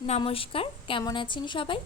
নমস্কার, কেমন আছেন সবাই?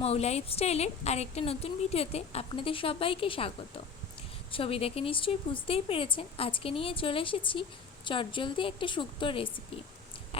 মৌ লাইফস্টাইলের আরেকটা নতুন ভিডিওতে আপনাদের সবাইকে স্বাগত। ছবি দেখে নিশ্চয়ই বুঝতেই পেরেছেন আজকে নিয়ে চলে এসেছি চটজলদি একটা শুক্তো রেসিপি।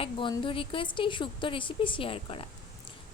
এক বন্ধুর রিকোয়েস্টে এই শুক্তো রেসিপি শেয়ার করা।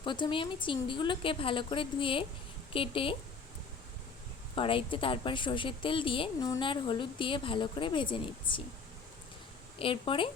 প্রথমে আমি চিংড়িগুলোকে ভালো করে ধুয়ে কেটে কড়াইতে তারপর সর্ষের তেল দিয়ে নুন আর হলুদ দিয়ে ভালো করে ভেজে নিচ্ছি। এরপরে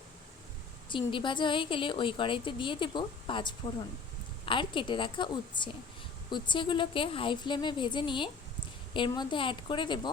চিংড়ি ভাজা হয়ে গেলে ওই কড়াইতে দিয়ে দেব 5 ফোড়ন আর কেটে রাখা উচ্ছেগুলোকে হাই ফ্লেমে ভেজে নিয়ে এর মধ্যে অ্যাড করে দেব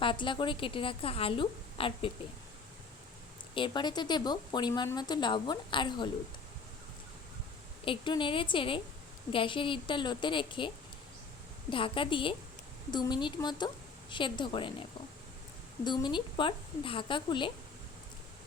পাতলা করে কেটে রাখা আলু আর পেঁপে। এরপরেতে দেব পরিমাণ মতো লবণ আর হলুদ। একটু নেড়ে চেড়ে গ্যাসের হিটটা লোতে রেখে ঢাকা দিয়ে 2 মিনিট মতো সেদ্ধ করে নেব। 2 মিনিট পর ঢাকা খুলে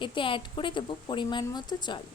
এতে অ্যাড করে দেব পরিমাণ মতো জল।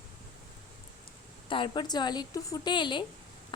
তারপর জল একটু ফুটে এলে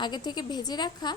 আগে থেকে ভেজে রাখা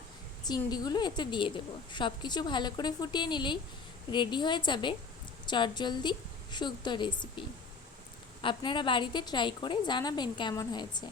চিংড়িগুলো এতে দিয়ে দেব। সব কিছু ভালো করে ফুটিয়ে নিলেই রেডি হয়ে যাবে চটজলদি শুক্তো রেসিপি। আপনারা বাড়িতে ট্রাই করে জানাবেন কেমন হয়েছে।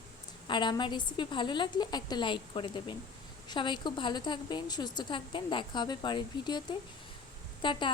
আর আমার রেসিপি ভালো লাগলে একটা লাইক করে দেবেন। সবাই খুব ভালো থাকবেন, সুস্থ থাকবেন। দেখা হবে পরের ভিডিওতে। টাটা।